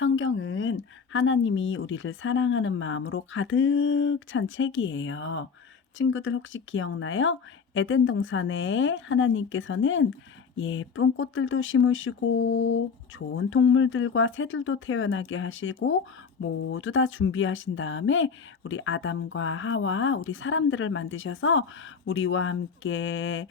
성경은 하나님이 우리를 사랑하는 마음으로 가득 찬 책이에요. 친구들 혹시 기억나요? 에덴 동산에 하나님께서는 예쁜 꽃들도 심으시고 좋은 동물들과 새들도 태어나게 하시고 모두 다 준비하신 다음에 우리 아담과 하와 우리 사람들을 만드셔서 우리와 함께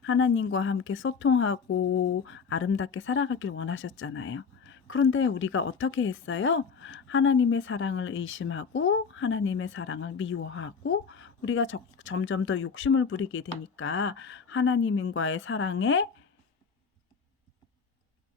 하나님과 함께 소통하고 아름답게 살아가길 원하셨잖아요. 그런데 우리가 어떻게 했어요? 하나님의 사랑을 의심하고 하나님의 사랑을 미워하고 우리가 점점 더 욕심을 부리게 되니까 하나님과의 사랑에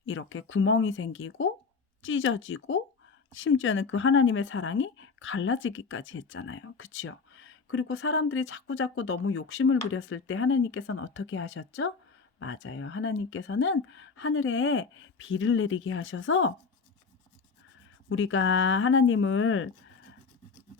이렇게 구멍이 생기고 찢어지고 심지어는 그 하나님의 사랑이 갈라지기까지 했잖아요. 그렇죠? 그리고 사람들이 자꾸자꾸 너무 욕심을 부렸을 때 하나님께서는 어떻게 하셨죠? 맞아요. 하나님께서는 하늘에 비를 내리게 하셔서 우리가 하나님을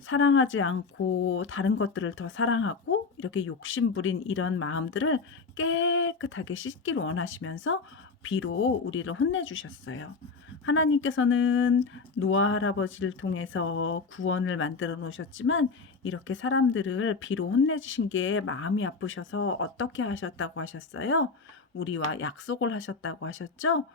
사랑하지 않고 다른 것들을 더 사랑하고 이렇게 욕심부린 이런 마음들을 깨끗하게 씻기를 원하시면서 비로 우리를 혼내주셨어요. 하나님께서는 노아 할아버지를 통해서 구원을 만들어 놓으셨지만 이렇게 사람들을 비로 혼내주신 게 마음이 아프셔서 어떻게 하셨다고 하셨어요? 우리와 약속을 하셨다고 하셨죠?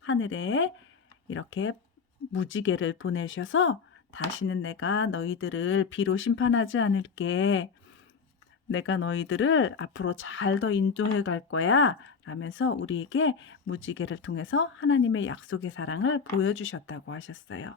하늘에 이렇게 무지개를 보내셔서 다시는 내가 너희들을 비로 심판하지 않을게. 내가 너희들을 앞으로 잘 더 인도해 갈 거야. 라면서 우리에게 무지개를 통해서 하나님의 약속의 사랑을 보여주셨다고 하셨어요.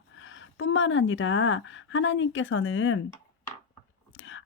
뿐만 아니라 하나님께서는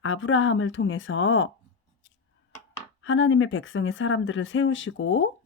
아브라함을 통해서 하나님의 백성의 사람들을 세우시고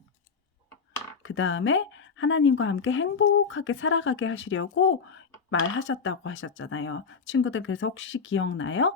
그 다음에 하나님과 함께 행복하게 살아가게 하시려고 말하셨다고 하셨잖아요. 친구들 그래서 혹시 기억나요?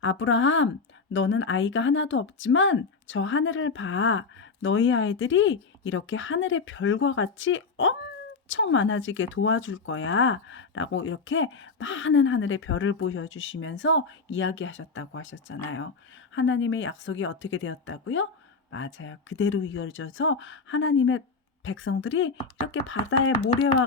아브라함, 너는 아이가 하나도 없지만 저 하늘을 봐. 너희 아이들이 이렇게 하늘의 별과 같이 엄청 많아지게 도와줄 거야. 라고 이렇게 많은 하늘의 별을 보여주시면서 이야기하셨다고 하셨잖아요. 하나님의 약속이 어떻게 되었다고요? 맞아요. 그대로 이어져서 하나님의 백성들이 이렇게 바다의 모래와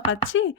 같이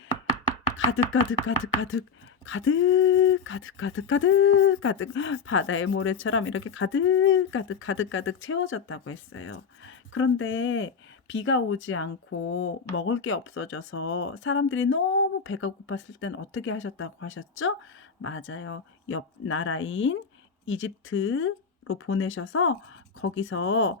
가득 가득 가득 가득 가득 가득 가득 가득 가득 바다의 모래처럼 이렇게 가득 가득 가득 가득 채워졌다고 했어요. 그런데 비가 오지 않고 먹을 게 없어져서 사람들이 너무 배가 고팠을 땐 어떻게 하셨다고 하셨죠? 맞아요. 옆 나라인 이집트로 보내셔서 거기서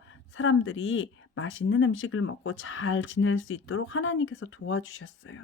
사람들이 맛있는 음식을 먹고 잘 지낼 수 있도록 하나님께서 도와주셨어요.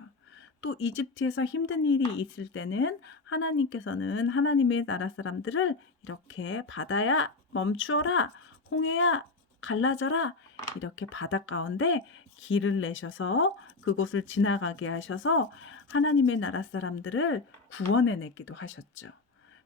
또 이집트에서 힘든 일이 있을 때는 하나님께서는 하나님의 나라 사람들을 이렇게 바다야 멈추어라, 홍해야 갈라져라, 이렇게 바다 가운데 길을 내셔서 그곳을 지나가게 하셔서 하나님의 나라 사람들을 구원해내기도 하셨죠.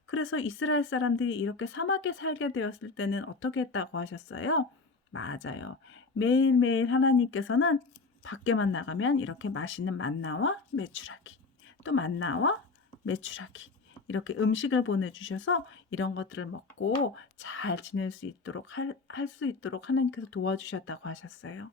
그래서 이스라엘 사람들이 이렇게 사막에 살게 되었을 때는 어떻게 했다고 하셨어요? 맞아요. 매일매일 하나님께서는 밖에만 나가면 이렇게 맛있는 만나와 메추라기, 또 만나와 메추라기, 이렇게 음식을 보내주셔서 이런 것들을 먹고 잘 지낼 수 있도록 할 수 있도록 하나님께서 도와주셨다고 하셨어요.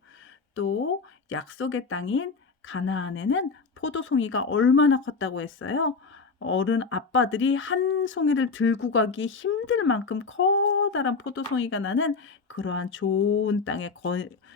또 약속의 땅인 가나안에는 포도송이가 얼마나 컸다고 했어요. 어른 아빠들이 한 송이를 들고 가기 힘들 만큼 커다란 포도송이가 나는 그러한 좋은 땅에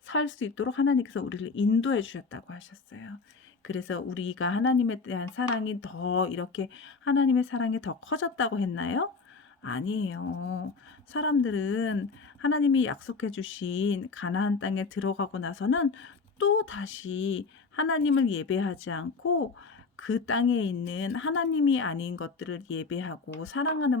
살 수 있도록 하나님께서 우리를 인도해 주셨다고 하셨어요. 그래서 우리가 하나님에 대한 사랑이 더 이렇게 하나님의 사랑이 더 커졌다고 했나요? 아니에요. 사람들은 하나님이 약속해 주신 가나안 땅에 들어가고 나서는 또 다시 하나님을 예배하지 않고 그 땅에 있는 하나님이 아닌 것들을 예배하고 사랑하는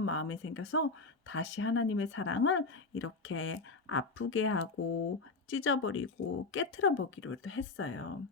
마음이 생겨서 다시 하나님의 사랑을 이렇게 아프게 하고 찢어버리고 깨트려 보기로도 했어요.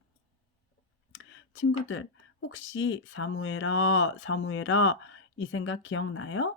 친구들, 혹시 사무엘아, 사무엘아 이 생각 기억나요?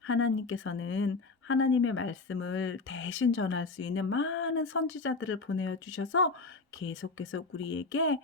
하나님께서는 하나님의 말씀을 대신 전할 수 있는 많은 선지자들을 보내어 주셔서 계속 우리에게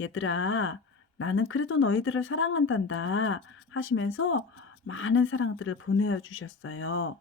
얘들아, 나는 그래도 너희들을 사랑한단다 하시면서 많은 사랑들을 보내어 주셨어요.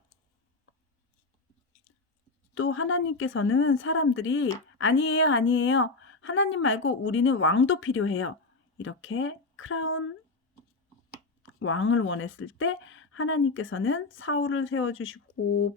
또 하나님께서는 사람들이 아니에요, 아니에요. 하나님 말고 우리는 왕도 필요해요. 이렇게 크라운 왕을 원했을 때 하나님께서는 사울을 세워주시고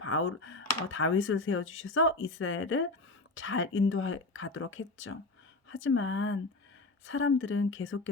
다윗을 세워주셔서 이스라엘을 잘 인도해 가도록 했죠. 하지만 사람들은 계속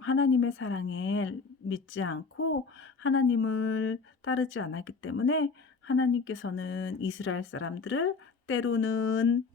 하나님의 사랑에 믿지 않고 하나님을 따르지 않았기 때문에 하나님께서는 이스라엘 사람들을 때로는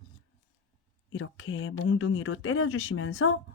이렇게 몽둥이로 때려주시면서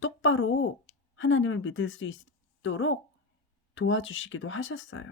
똑바로 하나님을 믿을 수 있도록 도와주시기도 하셨어요.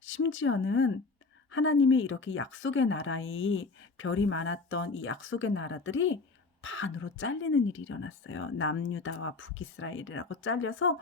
심지어는 하나님이 이렇게 약속의 나라에 별이 많았던 이 약속의 나라들이 반으로 잘리는 일이 일어났어요. 남유다와 북이스라엘이라고 잘려서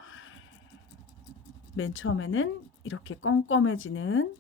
맨 처음에는 이렇게 껌껌해지는,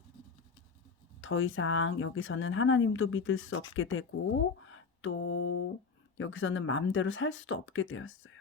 더 이상 여기서는 하나님도 믿을 수 없게 되고 또 여기서는 마음대로 살 수도 없게 되었어요.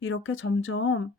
이렇게 점점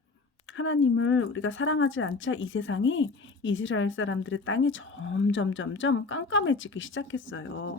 하나님을 우리가 사랑하지 않자 이 세상이, 이스라엘 사람들의 땅이 점점 깜깜해지기 시작했어요.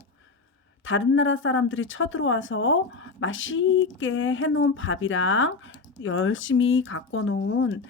다른 나라 사람들이 쳐들어와서 맛있게 해놓은 밥이랑 열심히 갖고 놓은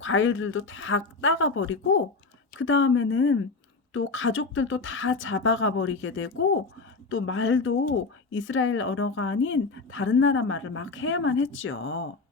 과일들도 다 따가버리고, 그 다음에는 또 가족들도 다 잡아가 버리게 되고, 또 말도 이스라엘 언어가 아닌 다른 나라 말을 막 해야만 했죠.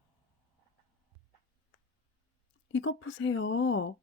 이것 보세요.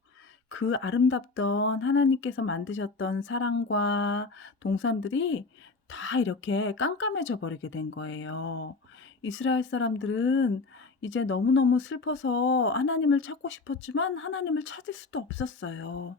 그 아름답던 하나님께서 만드셨던 사랑과 동산들이 다 이렇게 깜깜해져 버리게 된 거예요. 이스라엘 사람들은 이제 너무너무 슬퍼서 하나님을 찾고 싶었지만 하나님을 찾을 수도 없었어요.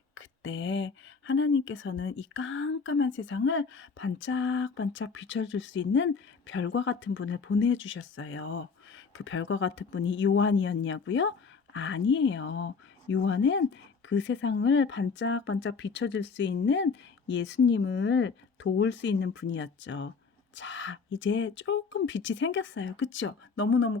그때 하나님께서는 이 깜깜한 세상을 반짝반짝 비춰줄 수 있는 별과 같은 분을 보내주셨어요. 그 별과 같은 분이 요한이었냐고요? 아니에요. 요한은 그 세상을 반짝반짝 비춰줄 수 있는 예수님을 도울 수 있는 분이었죠. 자, 이제 조금 빛이 생겼어요. 그쵸? 너무너무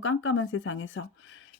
깜깜한 세상에서.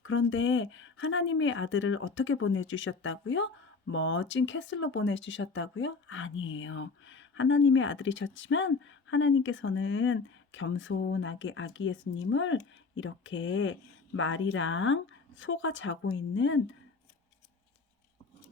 그런데 하나님의 아들을 어떻게 보내주셨다고요? 멋진 캐슬로 보내주셨다고요? 아니에요. 하나님의 아들이셨지만 하나님께서는 겸손하게 아기 예수님을 이렇게 말이랑 소가 자고 있는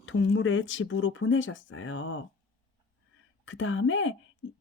동물의 집으로 보내셨어요. 그 다음에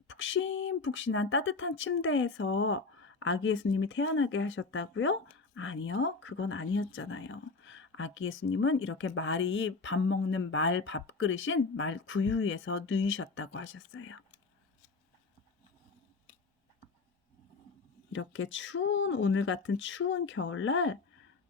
푹신푹신한 따뜻한 침대에서 아기 예수님이 태어나게 하셨다고요? 아니요, 그건 아니었잖아요. 아기 예수님은 이렇게 말이 밥 먹는 말 밥그릇인 말 구유에서 누이셨다고 하셨어요. 이렇게 오늘 같은 추운 겨울날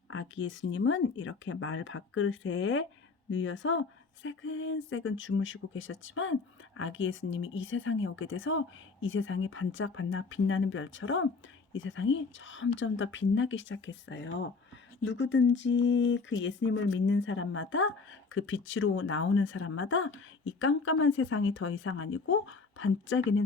아기 예수님은 이렇게 말 밥그릇에 누워서 새근새근 주무시고 계셨지만, 아기 예수님이 이 세상에 오게 돼서 이 세상이 반짝반짝 빛나는 별처럼 이 세상이 점점 더 빛나기 시작했어요. 누구든지 그 예수님을 믿는 사람마다, 그 빛으로 나오는 사람마다 이 깜깜한 세상이 더 이상 아니고 반짝이는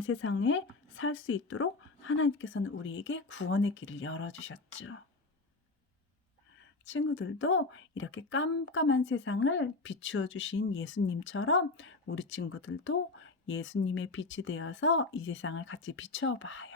세상에 살 수 있도록 하나님께서는 우리에게 구원의 길을 열어주셨죠. 친구들도 이렇게 깜깜한 세상을 비추어 주신 예수님처럼 우리 친구들도 예수님의 빛이 되어서 이 세상을 같이 비추어 봐요.